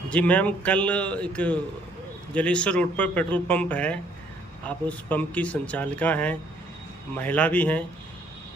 जी ma'am, कल एक Jaleshwar road पर पेट्रोल पंप है, आप उस पंप की संचालिका हैं, महिला भी हैं।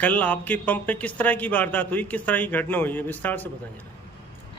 कल आपके पंप पे किस तरह की वारदात हुई, किस तरह की घटना हुई है, विस्तार से बताएं जरा।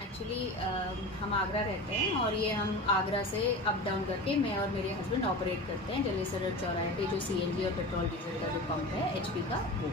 एक्चुअली हम आगरा रहते हैं और ये हम आगरा से अप डाउन करके मैं और मेरे हस्बैंड ऑपरेट करते हैं जलेश्वर रोड चौराहे पे जो सीएनजी और पेट्रोल डीजल का जो पंप है एचपी का वो।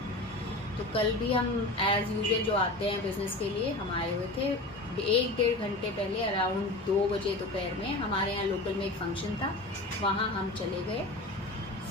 तो कल भी हम एज यूजुअल जो आते हैं बिजनेस के लिए हम आए हुए थे। 1-1.5 घंटे पहले अराउंड 2 बजे दोपहर में हमारे यहाँ लोकल में एक फंक्शन था, वहाँ हम चले गए।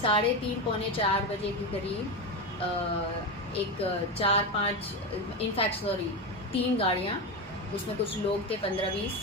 3:30 पौने 4 बजे के करीब एक 4-5 इनफैक्ट 3 गाड़ियाँ, उसमें कुछ लोग थे 15-20,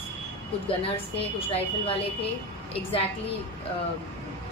कुछ गनर्स थे, कुछ राइफल वाले थे। एग्जैक्टली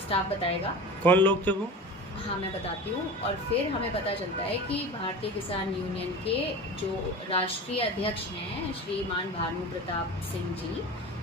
स्टाफ बताएगा कौन लोग थे वो? हाँ मैं बताती हूँ। और फिर हमें पता चलता है कि भारतीय किसान यूनियन के जो राष्ट्रीय अध्यक्ष हैं श्रीमान भानु प्रताप सिंह जी,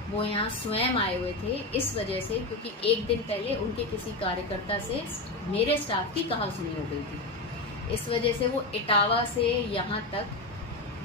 वो यहाँ स्वयं आए हुए थे इस वजह से क्योंकि एक दिन पहले उनके किसी कार्यकर्ता से मेरे स्टाफ की कहासुनी हो गई थी। इस वजह से वो इटावा से यहाँ तक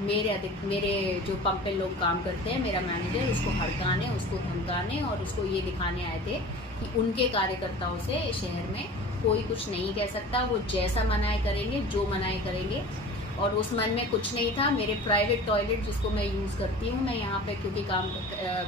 मेरे जो पंप पे लोग काम करते हैं, मेरा मैनेजर, उसको हड़काने, उसको धमकाने और उसको ये दिखाने आए थे कि उनके कार्यकर्ताओं से शहर में कोई कुछ नहीं कह सकता, वो जैसा मनाए करेंगे, जो मनाए करेंगे। और उस मन में कुछ नहीं था। मेरे प्राइवेट टॉयलेट जिसको मैं यूज़ करती हूँ, मैं यहाँ पे क्योंकि काम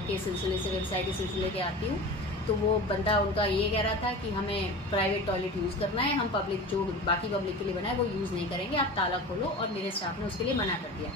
के सिलसिले से, व्यवसाय के सिलसिले के आती हूँ, तो वो बंदा उनका ये कह रहा था कि हमें प्राइवेट टॉयलेट यूज़ करना है, हम पब्लिक जो बाकी पब्लिक के लिए बना है वो यूज़ नहीं करेंगे, आप ताला खोलो। और मेरे स्टाफ ने उसके लिए मना कर दिया।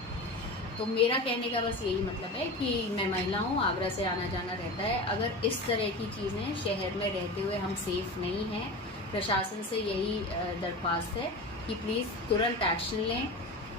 तो मेरा कहने का बस यही मतलब है कि मैं महिला हूँ, आगरा से आना जाना रहता है। अगर इस तरह की चीज़ें शहर में रहते हुए हम सेफ नहीं हैं, प्रशासन से यही दरख्वास्त है कि प्लीज़ तुरंत एक्शन लें।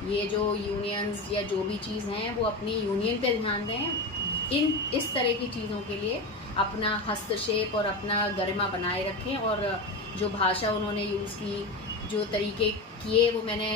ये जो यूनियंस या जो भी चीज़ हैं वो अपनी यूनियन पे ध्यान दें। इस तरह की चीज़ों के लिए अपना हस्तक्षेप और अपना गरिमा बनाए रखें। और जो भाषा उन्होंने यूज़ की, जो तरीके किए, वो मैंने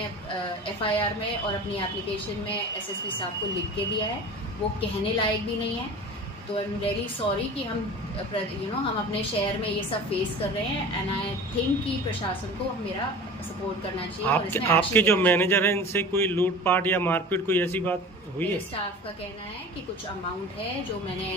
एफआईआर में और अपनी एप्लीकेशन में एसएसपी साहब को लिख के दिया है। वो कहने लायक भी नहीं है। तो आई एम रियली सॉरी कि हम हम अपने शहर में ये सब फेस कर रहे हैं। एंड आई थिंक कि प्रशासन को मेरा सपोर्ट करना चाहिए। आपके जो मैनेजर हैं, इनसे कोई लूटपाट या मारपीट कोई ऐसी बात हुई है? स्टाफ का कहना है कि कुछ अमाउंट है जो मैंने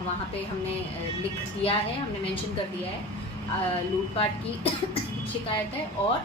वहाँ पे हमने लिख दिया है, हमने मेंशन कर दिया है। लूटपाट की शिकायत है और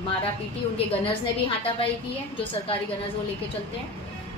मारा पीटी उनके गनर्स ने भी हाथापाई की है। जो सरकारी गनर्स वो लेके चलते हैं,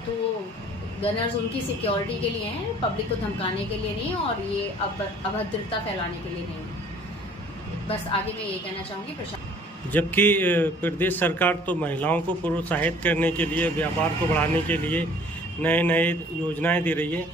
तो गनर्स उनकी सिक्योरिटी के लिए हैं, पब्लिक को धमकाने के लिए नहीं और ये अभद्रता फैलाने के लिए नहीं। बस आगे मैं ये कहना चाहूँगी प्रशासन। जबकि प्रदेश सरकार तो महिलाओं को प्रोत्साहित करने के लिए, व्यापार को बढ़ाने के लिए नए नए योजनाएं दे रही है,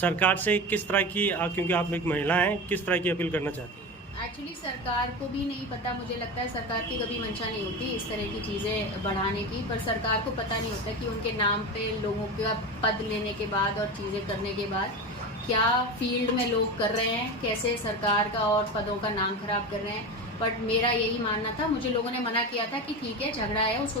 सरकार से किस तरह की, क्योंकि आप एक महिला हैं, किस तरह की अपील करना चाहती हैं? एक्चुअली सरकार को भी नहीं पता, मुझे लगता है सरकार की कभी मंशा नहीं होती इस तरह की चीज़ें बढ़ाने की, पर सरकार को पता नहीं होता कि उनके नाम पे लोगों का पद लेने के बाद और चीज़ें करने के बाद क्या फील्ड में लोग कर रहे हैं, कैसे सरकार का और पदों का नाम खराब कर रहे हैं। बट मेरा यही मानना था, मुझे लोगों ने मना किया था कि ठीक है झगड़ा है उसको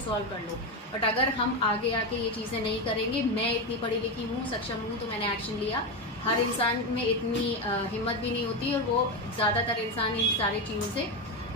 सॉल्व कर लो, बट अगर हम आगे आके ये चीज़ें नहीं करेंगे, मैं इतनी पढ़ी लिखी हूँ, सक्षम हूँ, तो मैंने एक्शन लिया। हर इंसान में इतनी हिम्मत भी नहीं होती और वो ज़्यादातर इंसान इन सारी चीज़ों से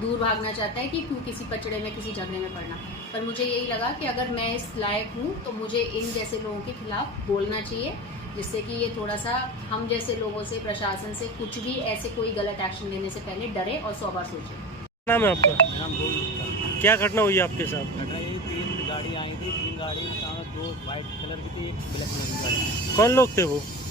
दूर भागना चाहता है कि क्यों किसी पचड़े में, किसी झगड़े में पड़ना। पर मुझे यही लगा कि अगर मैं इस लायक हूँ तो मुझे इन जैसे लोगों के खिलाफ बोलना चाहिए, जिससे कि ये थोड़ा सा हम जैसे लोगों से, प्रशासन से कुछ भी ऐसे कोई गलत एक्शन लेने से पहले डरे और 100 बार सोचे। नाम है आपका? क्या घटना हुई आपके साथ? घटना ये 3 गाड़ी आई थी, 3 गाड़ी में 2 वाइट कलर की थी, एक ब्लैक कलर की गाड़ी। कौन लोग थे वो?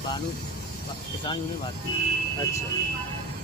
भानु किसान यूनियन भारतीय। अच्छा,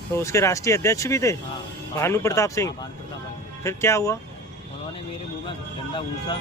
तो उसके राष्ट्रीय अध्यक्ष भी थे? हाँ, भानु प्रताप सिंह। भानु प्रताप सिंह। फिर क्या हुआ? उन्होंने मेरे मुंह में डंडा घूसा,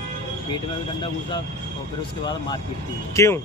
पेट में भी डंडा घूसा और फिर उसके बाद मारपीट की। क्यों?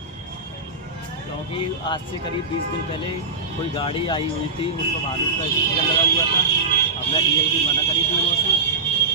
क्योंकि आज से करीब 20 दिन पहले कोई गाड़ी आई हुई थी, उस पर भानु का स्टिकर लगा हुआ था। अब मैं डीएल की मना करी थी उनसे,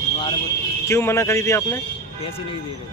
तुम्हारे वो क्यों मना करी थी आपने? पैसे नहीं दे रहे।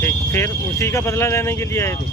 ठीक, फिर उसी का बदला लेने के लिए आए थे?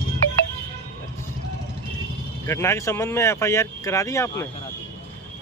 घटना के संबंध में एफआईआर करा दी आपने? करा दी।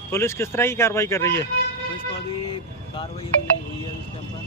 पुलिस किस तरह की कार्रवाई कर रही है? पुलिस को अभी कार्रवाई अभी नहीं हुई है इस टाइम पर।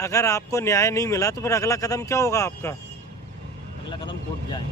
अगर आपको न्याय नहीं मिला तो फिर अगला कदम क्या होगा आपका? अगला कदम कोर्ट जाए।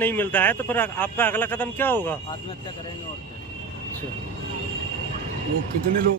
नहीं मिलता है तो फिर आपका अगला कदम क्या होगा? आत्महत्या करेंगे और क्या। अच्छा, वो कितने लोग